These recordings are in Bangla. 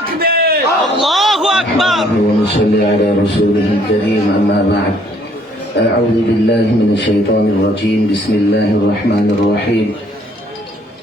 তাকবীর আল্লাহু আকবার ونصلي على رسوله الكريم أما بعد أعوذ بالله من الشيطان الرجيم بسم الله الرحمن الرحيم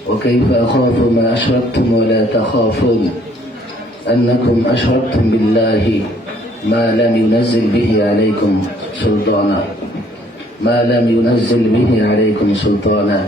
وكيف أخاف ما أشركتم ولا تخافون أنكم أشركتم بالله ما لم ينزل به عليكم سلطانا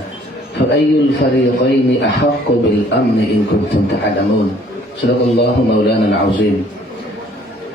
فأي الفريقين أحق بالأمن إن كنتم تعلمون صدق الله مولانا العظيم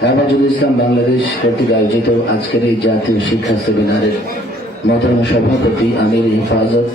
হেফাজতুল ইসলাম বাংলাদেশ কর্তৃক আয়োজিত আজকের এই জাতীয় শিক্ষা সেমিনারের মহতরম সভাপতি আমির হেফাজত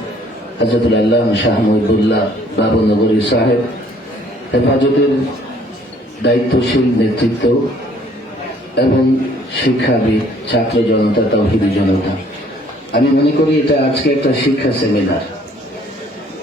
হযরতুল আল্লামা শাহ মুহিবুল্লাহ বাবুনগরী সাহেব, হেফাজতের দায়িত্বশীল নেতৃত্ব এবং শিক্ষাবিদ, ছাত্র জনতা, তাওহীদি জনতা, আমি মনে করি এটা আজকে একটা শিক্ষা সেমিনার।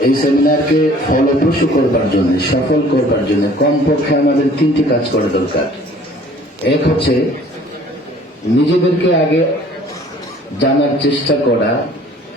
এই সেমিনারকে ফলপ্রসূ করবার জন্য, সফল করবার জন্য কমপক্ষে আমাদের তিনটি কাজ করা দরকার। এক হচ্ছে নিজেদেরকে আগে জানার চেষ্টা করা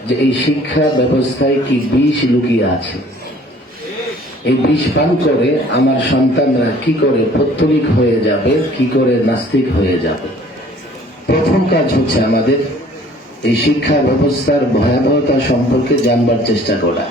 যে এই শিক্ষা ব্যবস্থায় কি বিষ লুকিয়ে আছে। এই বিষ পান করে আমার সন্তানরা কি করে পৌত্তলিক হয়ে যাবে, কি করে নাস্তিক হয়ে যাবে। প্রথম কাজ হচ্ছে আমাদের এই শিক্ষা ব্যবস্থার ভয়াবহতা সম্পর্কে জানবার চেষ্টা করা।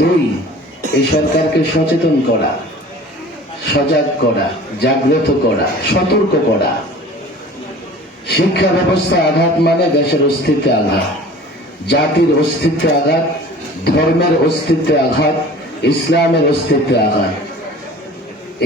দুই, এই সরকারকে সচেতন করা, সজাগ করা, জাগ্রত করা, সতর্ক করা। শিক্ষা ব্যবস্থা আঘাত মানে দেশের অস্তিত্বে আঘাত, জাতির অস্তিত্বে আঘাত, ধর্মের অস্তিত্বে আঘাত, ইসলামের অস্তিত্বে আঘাত।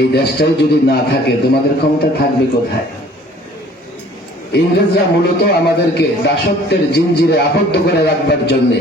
এই দেশটাই যদি না থাকে তোমাদের ক্ষমতা থাকবে কোথায়? ইংরেজরা মূলত আমাদেরকে দাসত্বের জিঞ্জিরে আবদ্ধ করে রাখবার জন্য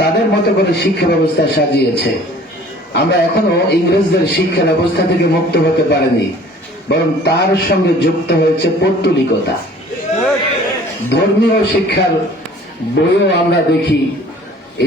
তাদের মতো করে শিক্ষা ব্যবস্থা সাজিয়েছে। আমরা এখনো ইংরেজদের শিক্ষা ব্যবস্থা থেকে মুক্ত হতে পারিনি, বরং তার সঙ্গে যুক্ত হয়েছে পৌত্তলিকতা। ধর্মীয় শিক্ষার বইও আমরা দেখি,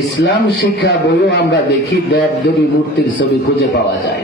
ইসলাম শিক্ষা বইও আমরা দেখি, দেব দেবী মূর্তির ছবি খুঁজে পাওয়া যায়।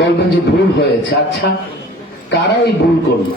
বলবেন যে ভুল হয়েছে। আচ্ছা, কারাই ভুল করলো?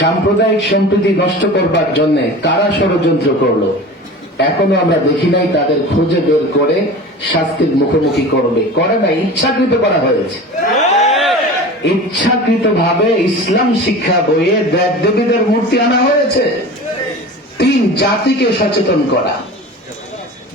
সাম্প্রদায়িক সম্প্রীতি নষ্ট করবার জন্য কারা ষড়যন্ত্র করলো? এখনো আমরা দেখি নাই তাদের খুঁজে বের করে শাস্তির মুখোমুখি করে না, ইচ্ছাকৃত করা হয়েছে। ইচ্ছাকৃত ভাবে ইসলাম শিক্ষা বইয়ে দেব দেবীদের মূর্তি আনা হয়েছে। তিন, জাতিকে সচেতন করা,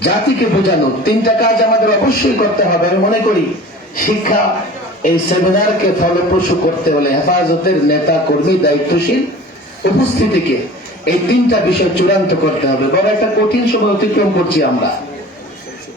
জাতিকে বোঝানো। তিনটা কাজ আমাদের অবশ্যই করতে হবে। আমি মনে করি শিক্ষা এই সেমিনারকে ফলপ্রসূ করতে হলে হেফাজতের নেতা কর্মী দায়িত্বশীল উপস্থিতিকে এই তিনটা বিষয় চূড়ান্ত করতে হবে। বড় একটা কঠিন সময় অতিক্রম করছি আমরা।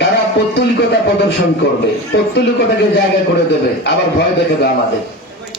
তারা পৌত্তলিকতা প্রদর্শন করবে, পৌত্তলিকতাকে জায়গা করে দেবে, আবার ভয় দেখাবে আমাদের।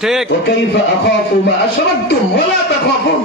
ঠিক। ওয়াকাইফা আখাফু মা আশরাকতুম ওয়ালা তাখাফুন,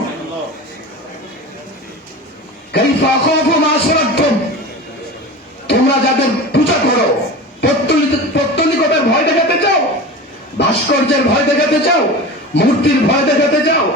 কাইফা আখাফু মা আশরাকতুম, তোমরা যাদের পূজা করো, পৌত্তলিকতার ভয় দেখাতে চাও, ভাস্কর্যের ভয় দেখাতে চাও, মূর্তির ভয় দেখাতে চাও,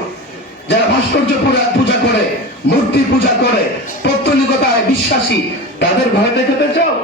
যারা ভাস্কর্য পূজা করে, মূর্তি পূজা করে, পৌত্তলিকতায় বিশ্বাসী, তাদের ভয় দেখাতে চাও।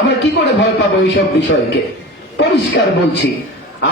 আমরা কি করে ভয় পাবো এইসব বিষয়কে? পরিষ্কার বলছি,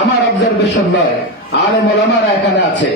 আমার অবজারভেশন নয়, আলেম ওলামারা এখানে আছে।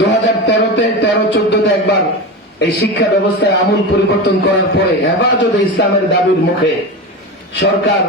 2013-তে 13-14-তে একবার এই শিক্ষা ব্যবস্থায় আমূল পরিবর্তন করার পরে হেফাজতে ইসলামের দাবির মুখে সরকার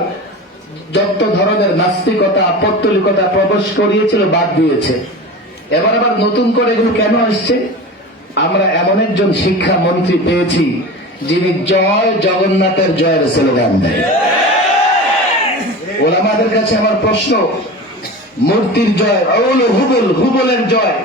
যত ধরনের নাস্তিকতা, পৌত্তলিকতা প্রবেশ করিয়েছিল বাদ দিয়েছে। এবার আবার নতুন করে এগুলো কেন আসছে? আমরা এমন একজন শিক্ষা মন্ত্রী পেয়েছি যিনি জয় জগন্নাথের জয়ের স্লোগান দেয়। ওলামাদের কাছে আমার প্রশ্ন, মূর্তির জয়, হুবলের জয়,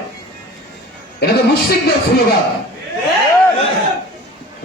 এটা তো মুশরিকদের স্লোগান।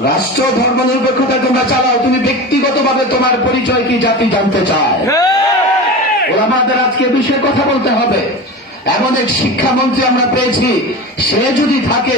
রাষ্ট্র ধর্ম নিরপেক্ষতা তোমরা চালাও, তুমি ব্যক্তিগতভাবে তোমার পরিচয় কি জাতি জানতে চায়? ওলামাদের আজকে বিষয়ে কথা বলতে হবে। এমন এক শিক্ষামন্ত্রী আমরা পেয়েছি, সে যদি থাকে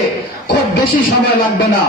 খুব বেশি সময় লাগবে না,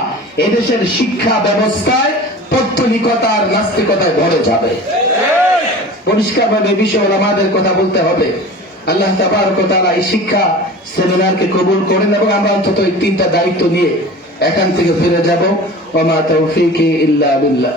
এদেশের শিক্ষা ব্যবস্থায় পৌত্তলিকতা আর নাস্তিকতায় ভরে যাবে। পরিষ্কারভাবে বিষয়ে ওলামাদের কথা বলতে হবে। আল্লাহ তাবারক ওয়া তাআলা এই শিক্ষা সেমিনারকে কবুল করেন এবং আমরা অন্তত এই তিনটা দায়িত্ব নিয়ে এখান থেকে ফিরে যাব। ওয়া মা তাওফীকি ইল্লা বিল্লাহ।